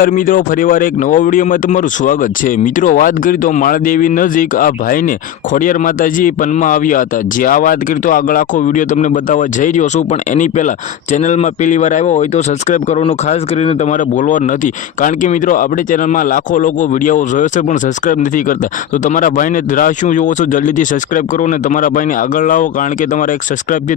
નમસ્કાર મિત્રો, ફરીવાર એક નવા વિડીયોમાં તમારું સ્વાગત છે। મિત્રો વાત કરી તો માળદેવી નજીક આ ભાઈને ખોડિયાર માતાજી પનમાં આવ્યા હતા। જે આ વાત કરી તો આગળ આખો વિડીયો તમને બતાવવા જઈ રહ્યો છું, પણ એની પહેલાં ચેનલમાં પહેલી વાર આવ્યો હોય તો સબસ્ક્રાઇબ કરવાનું ખાસ કરીને તમારે ભૂલવાનું નથી, કારણ કે મિત્રો આપણી ચેનલમાં લાખો લોકો વિડીયો જોયો છે પણ સબસ્ક્રાઇબ નથી કરતા। તો તમારા ભાઈને રાહ શું જોવો છો, જલ્દીથી સબસ્ક્રાઇબ કરો અને તમારા ભાઈને આગળ લાવો, કારણ કે તમારા એક સબસ્ક્રાઇબથી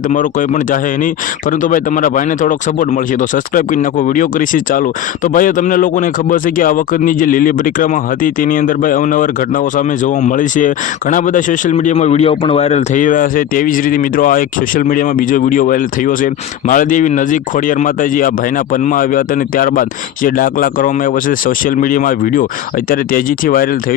તમારું કંઈ પણ જાહે નહીં, પરંતુ ભાઈ તમારા ભાઈને થોડોક સપોર્ટ મળશે। તો સબસ્ક્રાઇબ કરી નાખો। વિડીયો કરીશી ચાલુ। તો ભાઈઓ તમને લોકોને ખબર છે કે આ વખતની જે લીલી પરિક્રમા હતી તેની અંદર ભાઈ અવનવર ઘટનાઓ સામે જોવા મળી છે। ઘણા બધા સોશિયલ મીડિયામાં વિડીયો પણ વાયરલ થઈ રહ્યા છે। તેવી જ રીતે મિત્રો આ એક સોશિયલ મીડિયામાં બીજો વિડીયો વાયરલ થયો છે। માળદેવી નજીક ખોડિયાર માતાજી આ ભાઈના પનમાં આવ્યા હતા અને ત્યારબાદ જે દાખલા કરવામાં આવ્યો છે સોશિયલ મીડિયામાં વિડીયો અત્યારે તેજીથી વાયરલ થઈ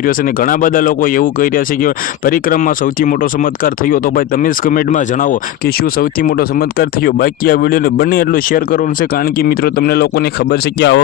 રહ્યો છે અને ઘણા બધા લોકો એવું કહી રહ્યા છે કે પરિક્રમામાં સૌથી મોટો ચમત્કાર થયો। તો ભાઈ તમે જ કમેન્ટમાં જણાવો કે શું સૌથી મોટો ચમત્કાર થયો। બાકી આ વિડીયોને બને એટલો શેર કરવાનું છે, કારણ કે મિત્રો તમને લોકોને ખબર છે કે આ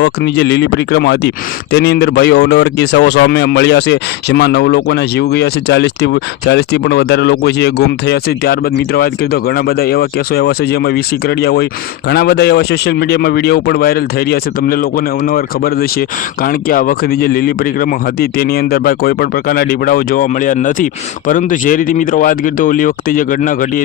વખતની જે લીલી પરિક્રમા હતી તેની અંદર ભાઈઓ અવનવર કિસ્સાઓ સામે મળ્યા છે, જેમાં 9 લોકોના જીવ ગયા છે, 40થી પણ વધારે લોકો છે ગુમ થયા છે। ત્યારબાદ મિત્રો વાત કરીએ તો ઘણા બધા એવા કેસો એવા છે જેમાં વીસી કરડિયા હોય, ઘણા બધા એવા સોશિયલ મીડિયામાં વિડીયો પણ વાયરલ થઈ રહ્યા છે। તમને લોકોને અવનવર ખબર જ હશે, કારણ કે આ વખતની જે લીલી પરિક્રમા હતી તેની અંદર ભાઈ કોઈ પણ પ્રકારના દીપડાઓ જોવા મળ્યા નથી, પરંતુ જે રીતે મિત્રો વાત કરીએ તો ઓલી વખતે જે ઘટના ઘટી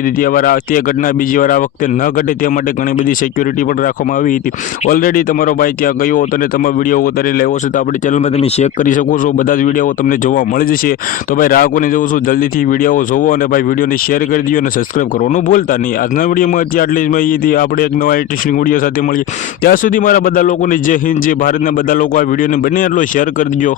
હતી તે ઘટના બીજી વાર આ વખતે ન ઘટે તે માટે ઘણી બધી સિક્યોરિટી પણ રાખવામાં આવી હતી। ઓલરેડી તમારો ભાઈ ત્યાં ગયો હતો અને તમે વિડીયો ઉતારી લેવો છે તો આપણી ચેનલમાં તમે ચેક કરી શકો છો, બધા જ વિડીયો તમને જોવા મળી જશે। તો ભાઈ રાહ કોને જોઉં છું, જલ્દીથી વિડીયો જોવો અને ભાઈ વિડીયોને શેર કરી દો અને સબસ્ક્રાઇબ કરવાનું ભૂલતા નહીં। આજના વિડીયોમાં આટલી જ માહિતી, આપણે એક નવા ઇન્ટરેસ્ટિંગ વિડીયો સાથે મળીએ, ત્યાં સુધી મારા બધા લોકોને જય હિન્દ, જય ભારતના બધા લોકો આ વિડીયોને બને એટલો શેર કરી દો।